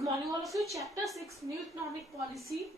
Good morning all of you. Chapter 6, New Economic Policy.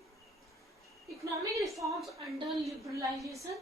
Economic reforms under liberalization.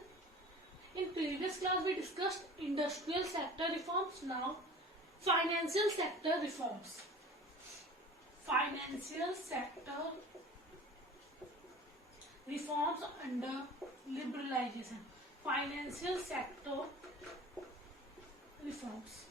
In previous class we discussed industrial sector reforms. Now financial sector reforms. Financial sector reforms under liberalization. Financial sector reforms.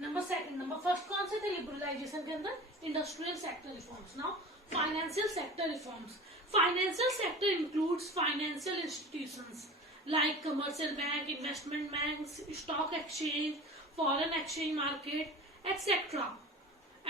Number first कौन से थे liberalisation के अंदर? Industrial sector reforms. Now financial sector reforms. Financial sector includes financial institutions like commercial bank, investment banks, stock exchange, foreign exchange market, etc.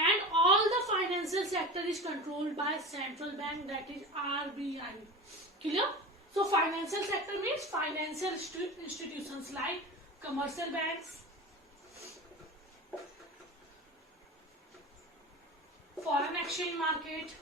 And all the financial sector is controlled by central bank, that is RBI. Clear? So financial sector means financial institutions like commercial banks, foreign exchange market,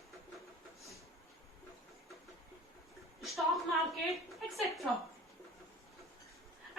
stock market, etc.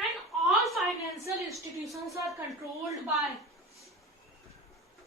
And all financial institutions are controlled by,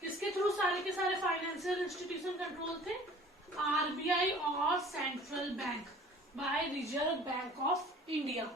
किसके through सारे के सारे financial institution control थे? RBI और central bank by reserve bank of India.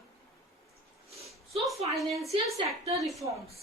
So financial sector reforms.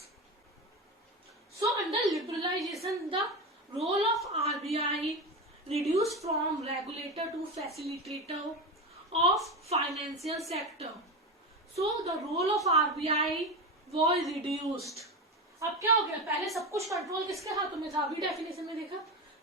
So under liberalisation the role of RBI reduced from regulator to facilitator of financial sector. So the role of RBI was reduced. अब क्या हो गया? पहले सब कुछ control किसके हाथों में था? अभी डेफिनेशन में देखा,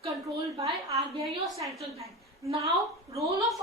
कंट्रोल्ड बाय आरबीआई और central bank. Now role of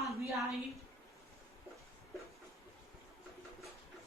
RBI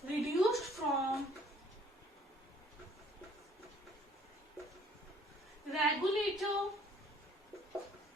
reduced from regulator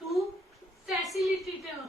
to facilitator.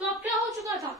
तो अब क्या हो चुका था?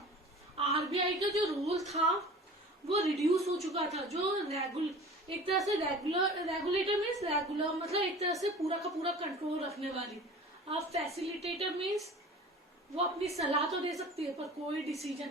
आरबीआई का जो रोल था वो रिड्यूस हो चुका था. जो एक तरह से रेगुलेटर मीन्स रेगुलर, मतलब एक तरह से पूरा का पूरा कंट्रोल रखने वाली. अब फैसिलिटेटर मीन्स वो अपनी सलाह तो दे सकती है पर कोई डिसीजन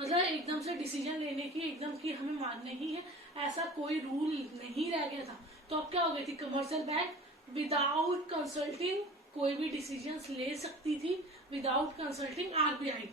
मतलब एकदम से डिसीजन लेने की एकदम की हमें माननी ही है ऐसा कोई रूल नहीं रह गया था. तो अब क्या हो गई थी? कमर्शियल बैंक विदाउट कंसल्टिंग कोई भी डिसीजंस ले सकती थी without consulting RBI.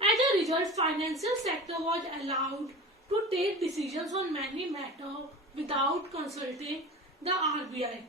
As a result financial sector was allowed to take decisions on many matter without consulting the RBI.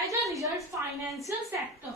As a result, financial sector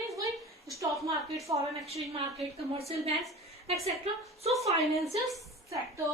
means वही stock market, foreign exchange market, commercial banks, etc. So financial sector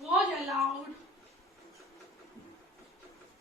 was allowed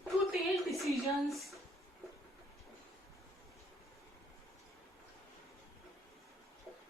to take decisions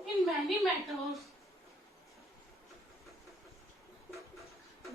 in many matters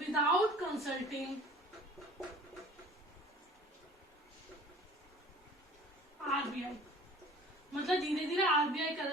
without consulting RBI. मतलब धीरे धीरे RBI का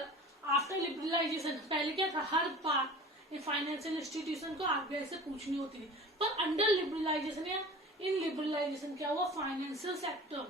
after liberalisation, पहले क्या था? हर बात ये फाइनेंशियल इंस्टीट्यूशन को आरबीआई से पूछनी होती थी. पर अंडर लिबरलाइजेशन या इन लिबरलाइजेशन क्या हुआ? फाइनेंशियल सेक्टर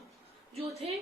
जो थे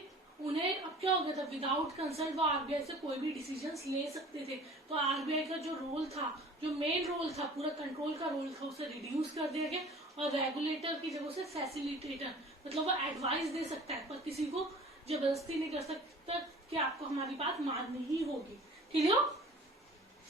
उन्हें अब क्या हो गया था? विदाउट कंसल्ट वो आरबीआई से कोई भी डिसीजंस ले सकते थे. तो आरबीआई का जो रोल था, जो मेन रोल था, पूरा कंट्रोल का रोल था, उसे रिड्यूस कर दिया गया और रेगुलेटर की जगह से फैसिलिटेटर, मतलब वो एडवाइस दे सकता है पर किसी को जबरदस्ती नहीं कर सकता कि आपको हमारी बात माननी ही होगी. Clear?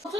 Also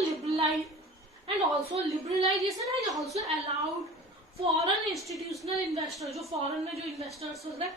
liberalization has also allowed foreign institutional investor, जो फॉरेन में जो इन्वेस्टर्स होते हैं,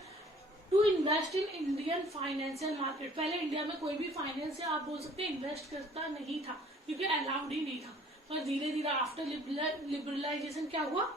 to invest in Indian financial market. पहले इंडिया में कोई भी फाइनेंस से आप बोल सकते हैं इन्वेस्ट करता नहीं था क्योंकि अलाउड ही नहीं था. पर धीरे धीरे आफ्टर लिबरलाइजेशन क्या हुआ?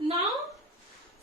Now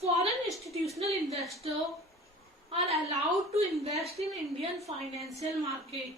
foreign institutional investor are allowed to invest in Indian financial market.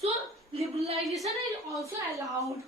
So liberalisation is also allowed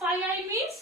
FII means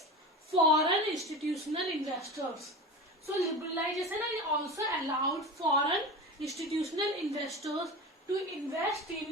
foreign institutional investors. So liberalization has also allowed foreign institutional investors to invest in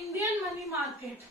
Indian money market.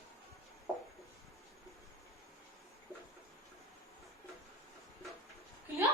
Clear?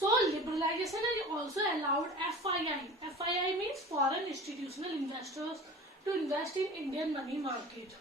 So liberalization is also allowed FII. FII means foreign institutional investors to invest in Indian money market.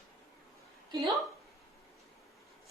Clear?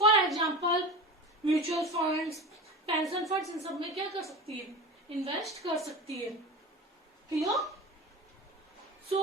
For example, mutual funds, pension funds, इन सब में क्या कर सकती है? Invest कर सकती है. Clear? So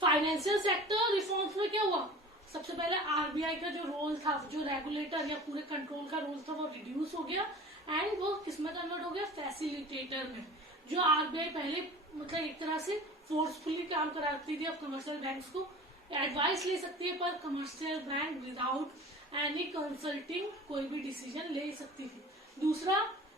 financial sector reforms में क्या हुआ? सबसे पहले आरबीआई का जो रोल था, जो रेगुलेटर या पूरे कंट्रोल का रोल था, वो रिड्यूस हो गया एंड वो किसमें कन्वर्ट हो गया? फैसिलिटेटर में. जो आरबीआई पहले मतलब एक तरह से फोर्सफुली काम कराती थी, अब कमर्शियल बैंक्स को एडवाइस ले सकती है, पर commercial bank without any consulting कोई भी डिसीजन ले सकती थी. दूसरा,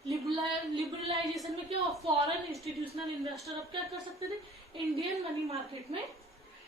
लिबरलाइजेशन में क्या हुआ? फॉरेन इंस्टीट्यूशनल इन्वेस्टर अब क्या कर सकते थे? इंडियन मनी मार्केट में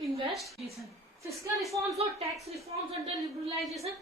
इन्वेस्टिगेशन. फिस्कल रिफॉर्म्स और tax reforms under liberalisation.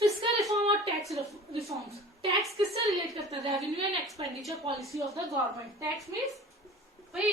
Fiscal reform और टैक्स रिफॉर्म्स. टैक्स किससे रिलेट करता है? Revenue and expenditure policy of the government. Tax means भाई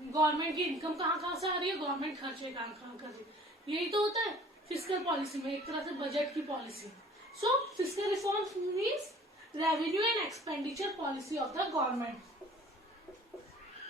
गवर्नमेंट की इनकम कहाँ से आ रही है, गवर्नमेंट खर्चे कहाँ कर रही है, यही तो होता है फिस्कल पॉलिसी में, एक तरह से बजट की policy. So fiscal reforms means revenue and expenditure policy of the government.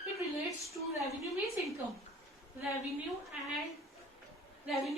It relates to revenue means income. Revenue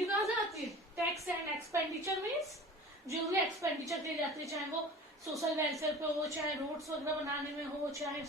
कहाँ से आती है? टैक्स एंड एक्सपेंडिचर मीन्स जो भी एक्सपेंडिचर दिए जाते हैं, चाहे वो सोशल वेलफेयर पे हो, चाहे रोड्स वगैरह बनाने में हो, चाहे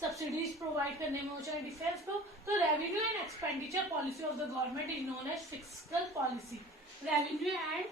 सब्सिडीज प्रोवाइड करने में हो, चाहे डिफेंस पे हो. तो revenue and expenditure policy of the government is known as fiscal policy. Revenue and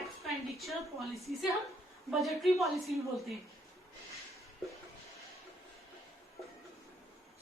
expenditure policy से हम बजटरी पॉलिसी भी बोलते हैं.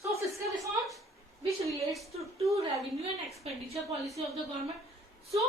So fiscal reforms which relates to revenue and expenditure policy of the government. So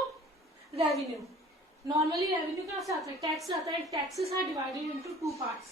revenue, normally revenue कहाँ से आता है? Tax आता है. Taxes are divided into two parts.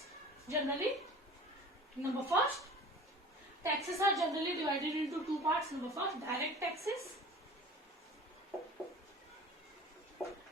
Generally, number first, taxes are generally divided into two parts. Number first, direct taxes,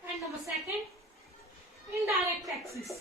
and number second, indirect taxes.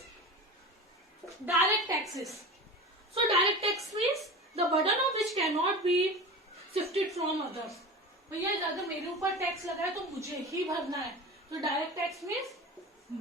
Direct taxes. So direct tax means the burden of which cannot be shifted from others. भैया अगर मेरे ऊपर tax लगा है तो मुझे ही भरना है. तो direct tax means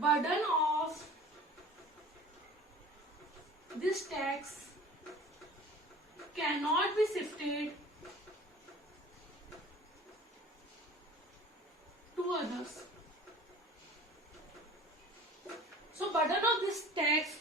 burden of this tax can not be shifted to others. So burden of this tax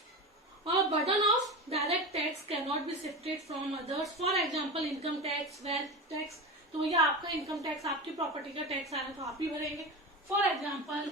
or burden of direct tax cannot be shifted from others. For example, income tax, wealth tax. तो भैया आपका income tax, आपकी property का tax आ रहा है तो आप ही भरेंगे. फॉर एग्जाम्पल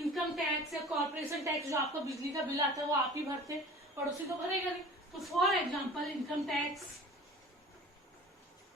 इनकम टैक्स या कॉर्पोरेशन टैक्स, जो आपका बिजली का बिल आता है वो आप ही भरते हैं, पड़ोसी तो भरेगा नहीं. तो for example income tax,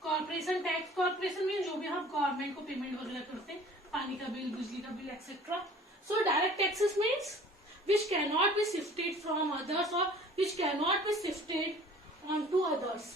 corporation tax. Corporation mean जो भी हम गवर्नमेंट को पेमेंट वगैरह करते हैं, पानी का बिल, बिजली का bill etcetera. So direct taxes means which cannot be shifted from others or which cannot be shifted onto others.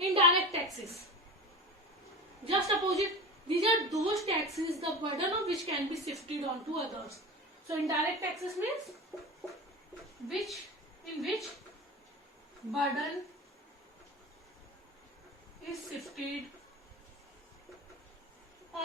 Indirect taxes, just opposite. These are those taxes the burden of which can be shifted onto others. So indirect taxes means in which burden is shifted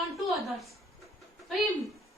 onto others. भाई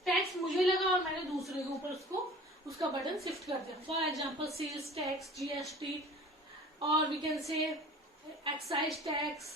tax मुझे लगा और मैंने दूसरे के ऊपर उसका burden shift कर दिया. For example sales tax, GST, और we can say excise tax,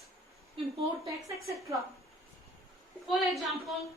import tax etcetera. For example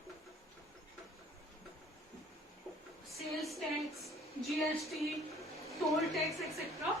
sales tax, GST, toll tax etcetera.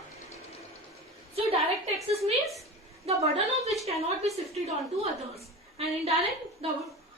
So direct taxes means the burden of which cannot be shifted on to others, and indirect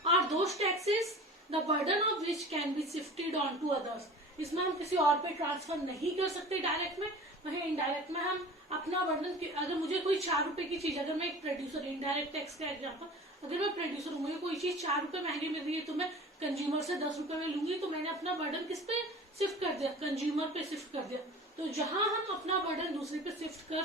are those taxes the burden of which can be shifted on to others. इसमें हम किसी और पे transfer नहीं कर सकते direct में. वहीं इनडायरेक्ट में हम अपना बर्डन, अगर मुझे कोई 4 रुपए की चीज, अगर मैं एक प्रोड्यूसर, इनडायरेक्ट टैक्स का एग्जांपल, अगर मैं प्रोड्यूसर हूँ, मुझे कोई चीज 4 रुपए महंगी मिल रही है तो मैं कंज्यूमर से 10 रुपए में लूंगी. तो मैंने अपना बर्डन किस पे शिफ्ट कर दिया? कंज्यूमर पे शिफ्ट कर दिया. तो जहां हम अपना बर्डन दूसरे पे शिफ्ट कर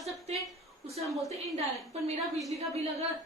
सकते हैं उसे हम बोलते हैं इनडायरेक्ट. पर मेरा बिजली का बिल अगर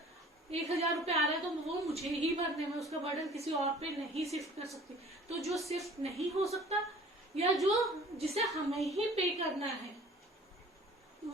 1000 रुपए आ रहा है तो वो मुझे ही भरने में, उसका बर्डन किसी और पे नहीं शिफ्ट कर सकती. तो जो शिफ्ट नहीं हो सकता या जो जिसे हमें ही पे करना है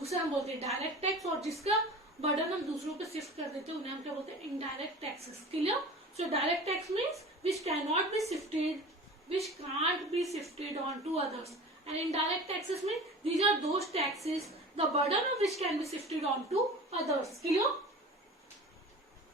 उसे हम बोलते हैं डायरेक्ट टैक्स, और जिसका बर्डन हम दूसरों पे शिफ्ट कर देते हैं उन्हें हम क्या बोलते हैं? Indirect taxes. Clear? So direct tax means which cannot be shifted, which can't be shifted onto others. And indirect taxes means these are those taxes the burden of which can be shifted onto others. Clear?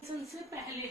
से पहले,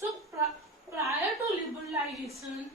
so prior to liberalization,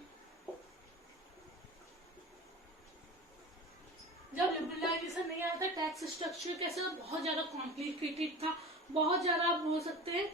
जब liberalisation नहीं आया था tax structure कैसे बहुत ज्यादा complicated था, बहुत ज्यादा आप बोल सकते हैं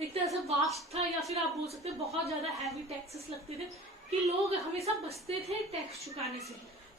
एक तरह से वास्ट था, या फिर आप बोल सकते हैं बहुत ज्यादा हैवी टैक्सेस लगते थे कि लोग हमेशा बचते थे टैक्स चुकाने से.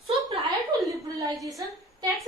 So prior to liberalisation tax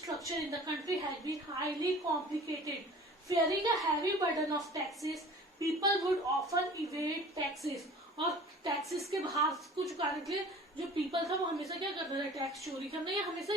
structure in the country had been highly complicated. Fearing a heavy burden of taxes, people would often evade taxes. और टैक्सेस के बाहर को चुकाने के लिए जो पीपल था वो हमेशा क्या करता था, टैक्स चोरी करना या हमेशा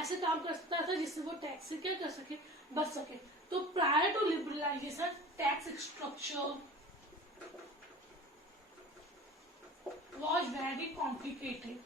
ऐसे काम करता था जिससे वो टैक्स से क्या कर सके, बच सके. तो prior to liberalisation tax structure was very complicated.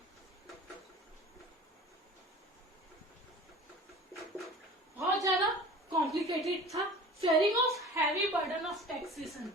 बहुत ज्यादा कॉम्प्लिकेटेड था. Fearing of heavy burden of taxation,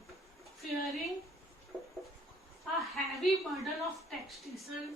fearing a heavy burden of taxation,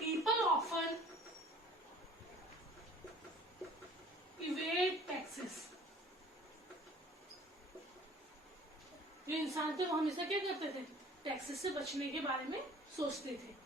people often evade taxes. जो इंसान थे वो हमेशा क्या करते थे, टैक्सेस से बचने के बारे में सोचते थे.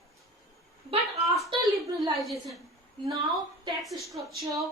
But after liberalization, now tax structure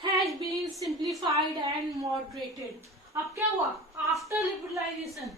has been simplified and moderated. अब क्या हुआ after liberalization?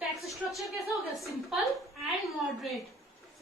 टैक्स स्ट्रक्चर कैसा हो गया, सिंपल एंड मॉडरेट.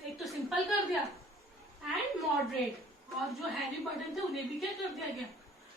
एक तो सिंपल कर दिया एंड मॉडरेट, और जो हैवी बर्डन थे उन्हें भी क्या कर दिया गया,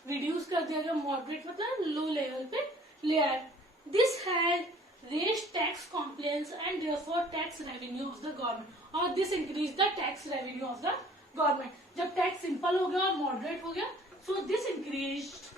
रिड्यूस कर दिया गया. मॉडरेट मतलब लो लेवल पे ले आया. This has raised tax compliance and therefore tax revenue of the government. और this increased the tax revenue of the government. जब टैक्स सिंपल हो गया और मॉडरेट हो गया, so this increased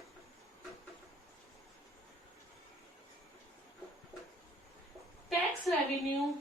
tax revenue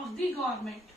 of the government.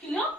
Clear?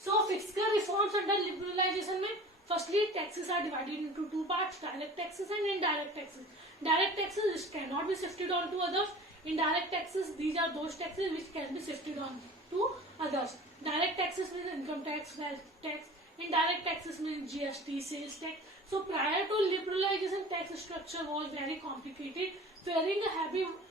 So fiscal reforms under liberalization में firstly taxes are divided into two parts, direct taxes and indirect taxes. Direct taxes which cannot be shifted on to others. Indirect taxes, these are those taxes which can be shifted on to others. Direct taxes means income tax, wealth tax. Indirect taxes means GST, sales tax. So prior to liberalization tax structure was very complicated, fearing a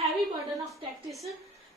heavy burden of taxation.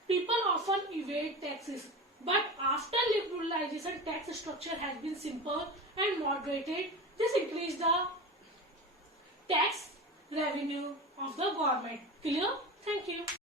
People often evade taxes. But after liberalization tax structure has been simple and moderated. This increased the tax revenue of the government. Clear? Thank you.